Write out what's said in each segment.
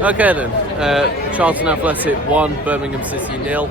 Okay then, Charlton Athletic 1, Birmingham City 0.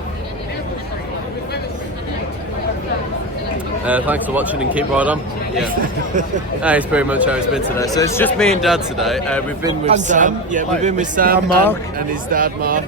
Thanks for watching and keep right on. Yeah, it's pretty much how it's been today. So it's just me and Dad today. We've been with Sam. Yeah, we've been with Sam and Mark and his dad Mark.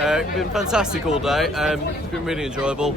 It's been fantastic all day. It's been really enjoyable.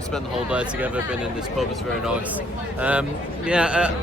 Spent the whole day together. Been in this pub. It's very nice.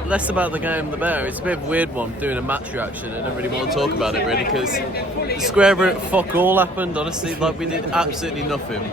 Less about the game, the better. It's a bit of a weird one doing a match reaction. I don't really want to talk about it really because the square root fuck all happened. Honestly, like we did absolutely nothing.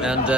And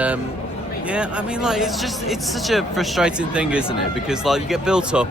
it's such a frustrating thing, isn't it? Because like you get built up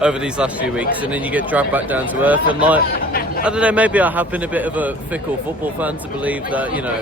over these last few weeks and then you get dragged back down to earth, and like I don't know, maybe I have been a bit of a fickle football fan to believe that, you know,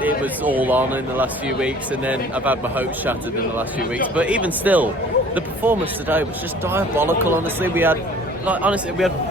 it was all on in the last few weeks, and then I've had my hopes shattered in the last few weeks. But even still, the performance today was just diabolical. Honestly, we had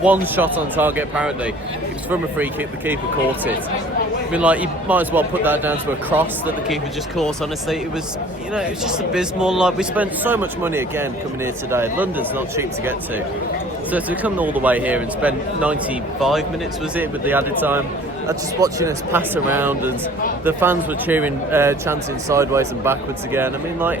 one shot on target. Apparently, it was from a free kick. The keeper caught it. I mean, like, you might as well put that down to a cross that the keeper just caught. Honestly, it was just abysmal. Like, we spent so much money again coming here today. London's not cheap to get to. So to come all the way here and spend 95 minutes, was it, with the added time, just watching us pass around, and the fans were cheering, chanting sideways and backwards again. I mean, like,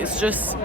it's just,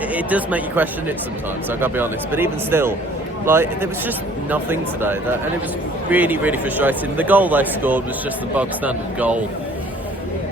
it does make you question it sometimes, I gotta be honest. But even still, like, there was just nothing today, and it was really, really frustrating. The goal they scored was just the bog standard goal.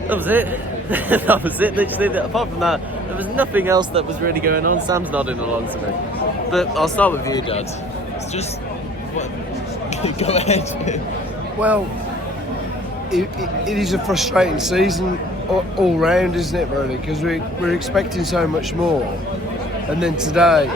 That was it. That was it, literally. Apart from that, there was nothing else that was really going on. Sam's nodding along to me. But I'll start with you, Dad. It's just... Go ahead. Well, it is a frustrating season all round, isn't it, really? Because we're expecting so much more. And then today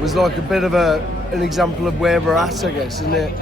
was like a bit of an example of where we're at, I guess, isn't it?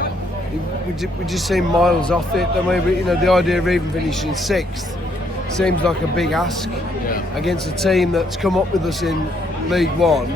We just seem miles off it. And maybe, you know, the idea of even finishing sixth seems like a big ask against a team that's come up with us in League One,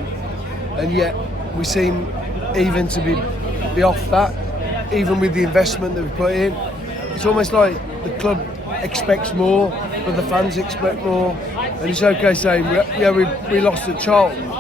and yet we seem even to be off that, even with the investment that we put in. It's almost like the club expects more, but the fans expect more. And it's okay saying, we lost at Charlton.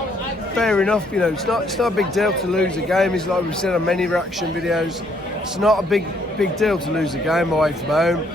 Fair enough, you know, it's not a big deal to lose a game. It's like we've said on many reaction videos, it's not a big deal to lose a game away from home.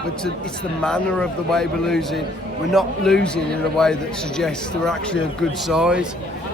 But it's the manner of the way we're losing. We're not losing in a way that suggests we're actually a good side.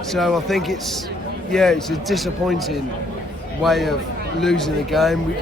So I think it's a disappointing way of losing the game. We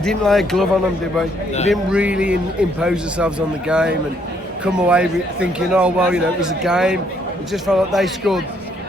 didn't lay a glove on them, did we? No. We didn't really impose ourselves on the game and come away thinking, oh well, you know, it was a game. It just felt like they scored.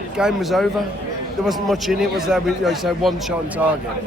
The game was over. There wasn't much in it, was there? We one shot on target.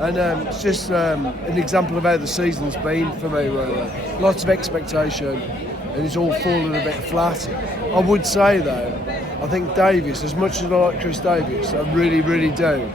And it's just an example of how the season's been for me, really. Lots of expectation, and it's all fallen a bit flat. I would say, though, I think Davies, as much as I like Chris Davies, I really, really do.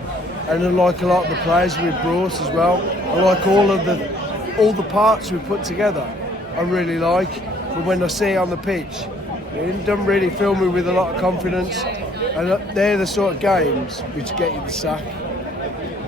And I like a lot of the players we've brought as well. I like all the parts we've put together, I really like. But when I see it on the pitch, it doesn't really fill me with a lot of confidence. And they're the sort of games which get you the sack.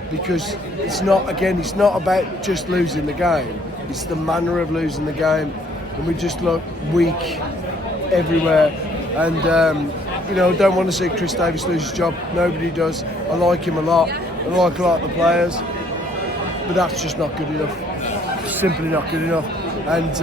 Because it's not about just losing the game. It's the manner of losing the game, and we just look weak everywhere. And I don't want to see Chris Davies lose his job. Nobody does. I like him a lot. I like a lot of the players, but that's just not good enough. It's simply not good enough. And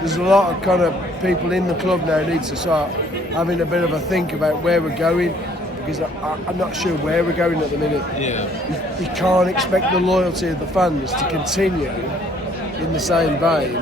there's a lot of kind of people in the club now need to start having a bit of a think about where we're going. Because I'm not sure where we're going at the minute. Yeah. We can't expect the loyalty of the fans to continue in the same vein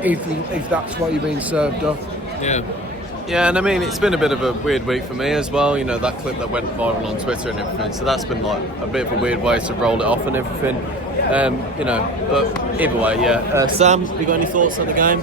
if that's what you're being served up. Yeah, and I mean, it's been a bit of a weird week for me as well. You know, that clip that went viral on Twitter and everything. So that's been like a bit of a weird way to roll it off and everything. But either way, Sam, you got any thoughts on the game?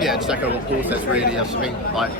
Just echo what Paul says. Really, I think like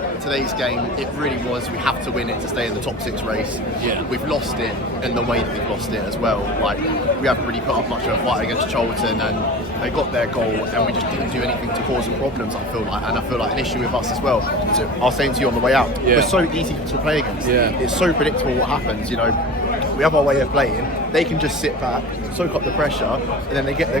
today's game, it really was. We have to win it to stay in the top six race. Yeah, we've lost it in the way that we've lost it as well. Like we haven't really put up much of a fight against Charlton, and they got their goal, and we just didn't do anything to cause them problems. I feel like an issue with us as well. So I was saying to you on the way out, we're so easy to play against. Yeah, it's so predictable what happens. You know. We have our way of playing. They can just sit back, soak up the pressure, and then they get their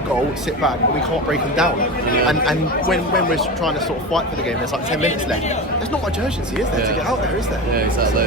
goal, sit back, and we can't break them down. Yeah. And when we're trying to sort of fight for the game, there's like 10 minutes left. There's not much urgency, is there, to get out there, is there? Yeah, exactly.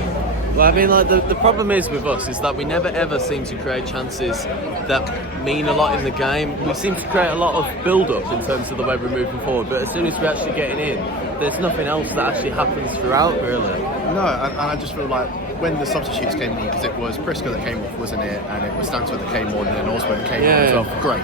Well, I mean, like the problem is with us is that we never ever seem to create chances that mean a lot in the game. We seem to create a lot of build-up in terms of the way we're moving forward, but as soon as we're actually getting in, there's nothing else that actually happens throughout, really. No, and I just feel like when the substitutes came on, because it was Priska that came off, wasn't it? And it was Stansford that came on, and then Osborne came on as well. Great.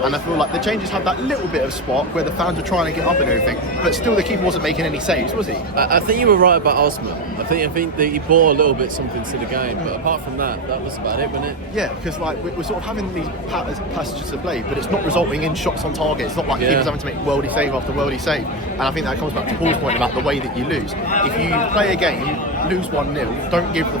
And I feel like the changes had that little bit of spot where the fans were trying to get up and everything, but still the keeper wasn't making any saves, was he? I think you were right about Osman. I think that he brought a little bit something to the game, but apart from that, that was about it, wasn't it? Yeah, because like we're sort of having these passages of play, but it's not resulting in shots on target. It's not like keepers having to make worldy save after worldy save. And I think that comes back to Paul's point about the way that you lose. If you play a game, lose 1-0, don't give the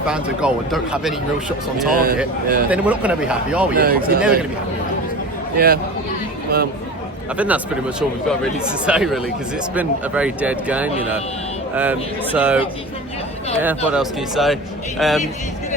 fans a goal and don't have any real shots on target, then we're not going to be happy, are we? No, exactly. You're never going to be happy. Yeah. Well, I think that's pretty much all we've got really to say, really, because it's been a very dead game, you know. So, yeah, what else can you say?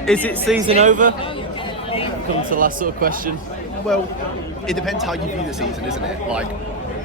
Is it season over? Come to the last sort of question. Well, it depends how you view the season, isn't it? Like,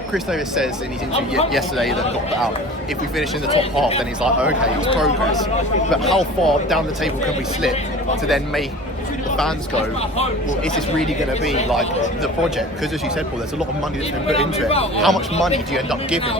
Chris Davis says in his interview yesterday that got out, if we finish in the top half, then he's like, okay, it's progress. But how far down the table can we slip to then make the fans go, well, is this really going to be like the project? Because as you said, Paul, there's a lot of money that's been put into it. How much money do you end up giving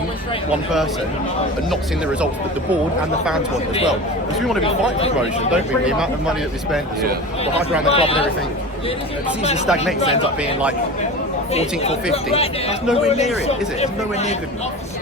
one person and not seeing the results that the board and the fans want as well? Because we want to be fighting for promotion, don't we? The amount of money that we spend, sort of, the hype around the club and everything, the season stagnates and ends up being like 14th or 15th. That's nowhere near it, is it? It's nowhere near good enough.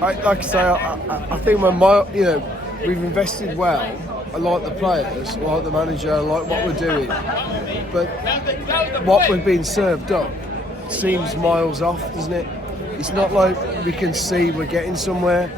Like I say, I think when we've invested well. I like the players, I like the manager, I like what we're doing. But what we're being served up seems miles off, doesn't it? It's not like we can see we're getting somewhere.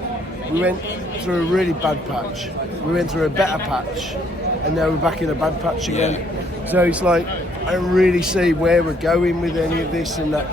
We went through a really bad patch. We went through a better patch. And now we're back in a bad patch again. So it's like, I don't really see where we're going with any of this and that.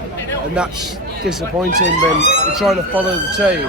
And that's disappointing when we're trying to follow the team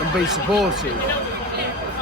and be supportive.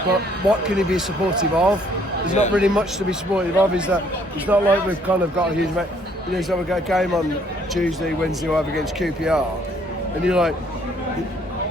But what can he be supportive of? There's not really much to be supportive of. Is that it's not like we've kind of got a huge amount. You know, so we've got a game on Tuesday, Wednesday, whatever against QPR, and you're like,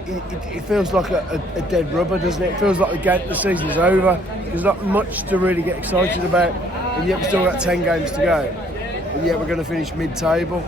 it feels like a dead rubber, doesn't it? It feels like the season's over. There's not much to really get excited about, and yet we've still got 10 games to go, and yet we're going to finish mid-table,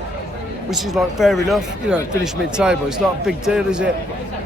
which is like fair enough. You know, finish mid-table. It's not a big deal, is it?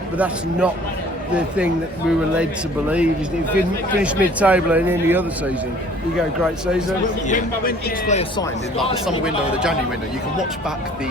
But that's not the thing that we were led to believe. Is if you finish mid-table in any other season, you go great season. When each player signed in like the summer window or the January window, you can watch back the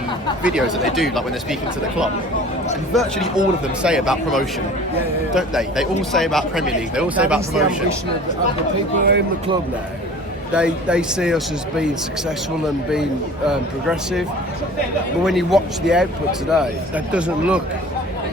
videos that they do, like when they're speaking to the club, and virtually all of them say about promotion, don't they? They all say about Premier League. They all say about promotion. That is the ambition of the people who are in the club now. They see us as being successful and being progressive, but when you watch the output today, that doesn't look.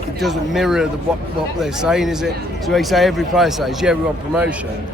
It doesn't mirror what they're saying, is it? So they say, every player says, yeah, we want promotion.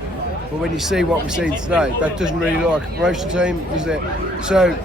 But when you see what we're seeing today, that doesn't really look like a promotion team, does it? So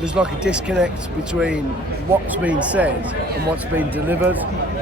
there's like a disconnect between what's being said and what's being delivered.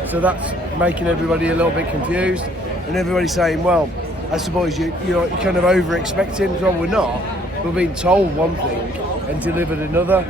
So that's making everybody a little bit confused. And everybody's saying, well, I suppose you're kind of over-expecting. Well, we're not. We're being told one thing and delivered another.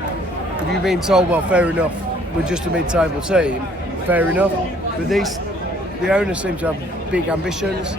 If you're being told, well, fair enough, we're just a mid-table team, fair enough, but the owners seem to have big ambitions,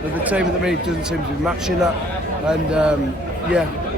but the team at the minute doesn't seem to be matching that, and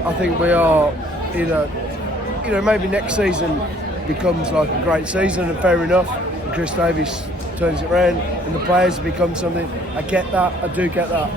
I think we are in a, maybe next season becomes like a great season and fair enough, and Chris Davis turns it around and the players become something. I get that, I do get that,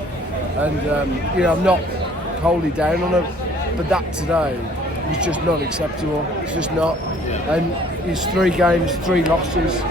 and I'm not wholly down on it, but that today is just not acceptable. It's just not. And it's 3 games, 3 losses.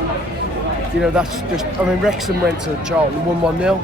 That's just. I mean, Wrexham went to Charlton, won 1-0.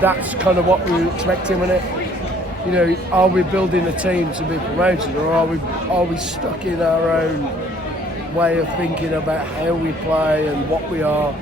That's kind of what we were expecting, wasn't it? Are we building a team to be promoted, or are we stuck in our own way of thinking about how we play and what we are?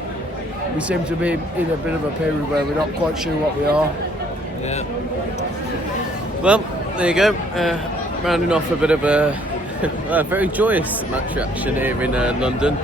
We seem to be in a bit of a period where we're not quite sure what we are. Yeah. Well, there you go. Rounding off a bit of a very joyous match reaction here in London.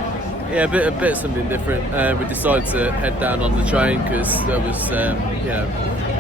Yeah, a bit something different. We decided to head down on the train because there was,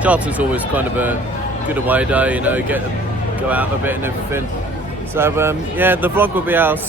Charlton's always kind of a good away day, go out a bit and everything. So the vlog will be out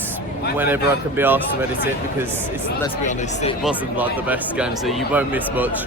whenever I can be asked to edit it, because let's be honest, it wasn't like the best game, so you won't miss much.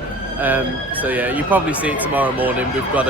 So yeah, you'll probably see it tomorrow morning. We've got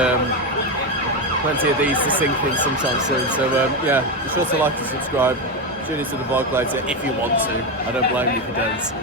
plenty of these to sink in sometime soon. So yeah, be sure to like and subscribe. Tune into the vlog later if you want to. I don't blame you if you don't.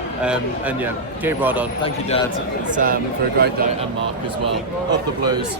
And yeah, keep right on. Thank you, Dad and Sam, for a great day, and Mark as well. Up the Blues.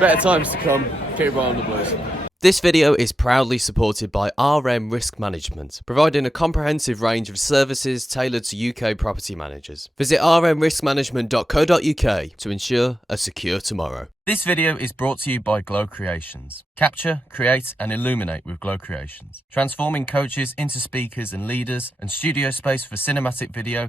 Better times to come. Keep right on the Blues. This video is proudly supported by RM Risk Management, providing a comprehensive range of services tailored to UK property managers. Visit rmriskmanagement.co.uk to ensure a secure tomorrow. This video is brought to you by Glow Creations. Capture, create and illuminate with Glow Creations. Transforming coaches into speakers and leaders, and studio space for cinematic video,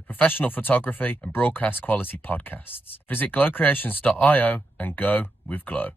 professional photography and broadcast quality podcasts. Visit glowcreations.io and go with Glow.